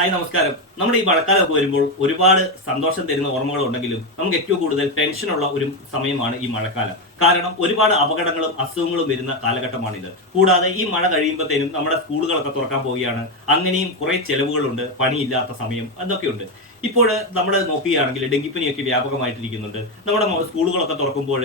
Hi നമസ്കാരം. നമ്മുടെ ഈ മഴക്കാലമൊക്കെ വരുമ്പോൾ ഒരുപാട് സന്തോഷം തരുന്ന ഓർമ്മകളുണ്ടെങ്കിലും നമുക്ക് ഏറ്റവും കൂടുതൽ ടെൻഷനുള്ള ഒരു സമയമാണ് ഈ മഴക്കാലം. കാരണം ഒരുപാട് അപകടങ്ങളും അസുഖങ്ങളും വരുന്ന കാലഘട്ടമാണിത്. കൂടാതെ ഈ മഴ കഴിയുമ്പോഴത്തേനും നമ്മുടെ സ്കൂളുകളൊക്കെ തുറക്കാൻ പോവുകയാണ്. അങ്ങനെയും കുറെ ചെലവുകളുണ്ട്, പണിയില്ലാത്ത സമയം അതൊക്കെയുണ്ട്. ഇപ്പോൾ നമ്മൾ നോക്കുകയാണെങ്കിൽ ഡെങ്കിപ്പനിയൊക്കെ വ്യാപകമായിട്ടിരിക്കുന്നുണ്ട്. നമ്മുടെ സ്കൂളുകളൊക്കെ തുറക്കുമ്പോൾ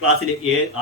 ക്ലാസ്സിൽ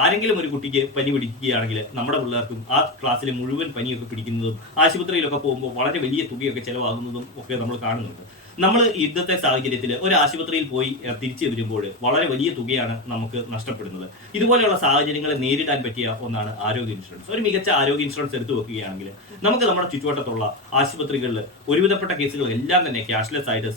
ആരെങ്കിലും ഒരു കുട്ടിക്ക് പനി പിടിക്കുകയാണെങ്കിൽ നമ്മുടെ പിള്ളേർക്കും ആ ക്ലാസ്സിലെ മുഴുവൻ പനിയൊക്കെ പിടിക്കുന്നതും ആശുപത്രിയിലൊക്കെ പോകുമ്പോൾ വളരെ വലിയ തുകയൊക്കെ ചെലവാകുന്നതും ഒക്കെ നമ്മൾ കാണുന്നുണ്ട്. നമ്മൾ ഇന്നത്തെ സാഹചര്യത്തിൽ ഒരു ആശുപത്രിയിൽ പോയി തിരിച്ചു വരുമ്പോൾ വളരെ വലിയ തുകയാണ് നമുക്ക് നഷ്ടപ്പെടുന്നത്. ഇതുപോലെയുള്ള സാഹചര്യങ്ങളെ നേരിടാൻ പറ്റിയ ഒന്നാണ് ആരോഗ്യ ഇൻഷുറൻസ്. ഒരു മികച്ച ആരോഗ്യ ഇൻഷുറൻസ് എടുത്തു വെക്കുകയാണെങ്കിൽ നമുക്ക് നമ്മുടെ ചുറ്റുവട്ടത്തുള്ള ആശുപത്രികളിൽ ഒരുവിധപ്പെട്ട കേസുകൾ എല്ലാം തന്നെ ക്യാഷ്ലെസ് ആയിട്ട്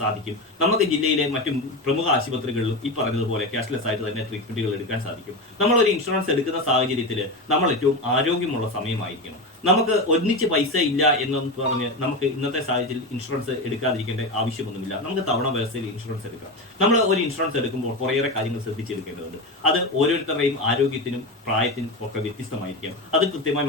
സാധിക്കും. നമുക്ക് ജില്ലയിലെ മറ്റു പ്രമുഖ ആശുപത്രികളിലും ഈ പറഞ്ഞതുപോലെ ക്യാഷ്ലെസ് ആയിട്ട് തന്നെ ട്രീറ്റ്മെന്റുകൾ എടുക്കാൻ സാധിക്കും. നമ്മൾ ഒരു ഇൻഷുറൻസ് എടുക്കുന്ന സാഹചര്യത്തിൽ നമ്മൾ ഏറ്റവും ആരോഗ്യമുള്ള സമയമായിരിക്കണം. നമുക്ക് ഒന്നിച്ച് പൈസ ഇല്ല എന്നെന്ന് പറഞ്ഞ് നമുക്ക് ഇന്നത്തെ സാഹചര്യത്തിൽ ഇൻഷുറൻസ് എടുക്കാതിരിക്കേണ്ട ആവശ്യമൊന്നുമില്ല. നമുക്ക് തവണ വ്യവസ്ഥയിൽ ഇൻഷുറൻസ് എടുക്കാം. നമ്മൾ ഒരു ഇൻഷുറൻസ് എടുക്കുമ്പോൾ കുറേയേറെ കാര്യങ്ങൾ ശ്രദ്ധിച്ചെടുക്കേണ്ടതുണ്ട്. അത് ഓരോരുത്തരുടെയും ആരോഗ്യത്തിനും പ്രായത്തിനും ഒക്കെ വ്യത്യസ്തമായിരിക്കാം. അത് കൃത്യമായി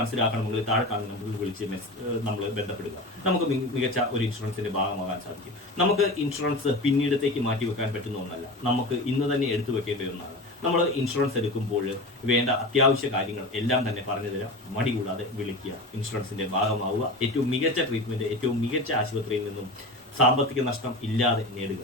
മനസ്സിലാക്കണമെങ്കിൽ താഴെ കാണുന്ന നമ്പറിൽ വിളിച്ച് നമ്മൾ ബന്ധപ്പെടുക. നമുക്ക് മികച്ച ഒരു ഇൻഷുറൻസിന്റെ ഭാഗമാകാൻ സാധിക്കും. നമുക്ക് ഇൻഷുറൻസ് പിന്നീടത്തേക്ക് മാറ്റിവെക്കാൻ പറ്റുന്ന ഒന്നല്ല, നമുക്ക് ഇന്ന് തന്നെ എടുത്തു വെക്കേണ്ട ഒന്നാണ്. നമ്മൾ ഇൻഷുറൻസ് എടുക്കുമ്പോൾ വേണ്ട അത്യാവശ്യ കാര്യങ്ങൾ എല്ലാം തന്നെ പറഞ്ഞു തരാം. മടി കൂടാതെ വിളിക്കുക, ഇൻഷുറൻസിന്റെ ഭാഗമാവുക. ഏറ്റവും മികച്ച ട്രീറ്റ്മെന്റ് ഏറ്റവും മികച്ച ആശുപത്രിയിൽ നിന്നും സാമ്പത്തിക നഷ്ടം ഇല്ലാതെ നേടുക.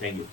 Thank you.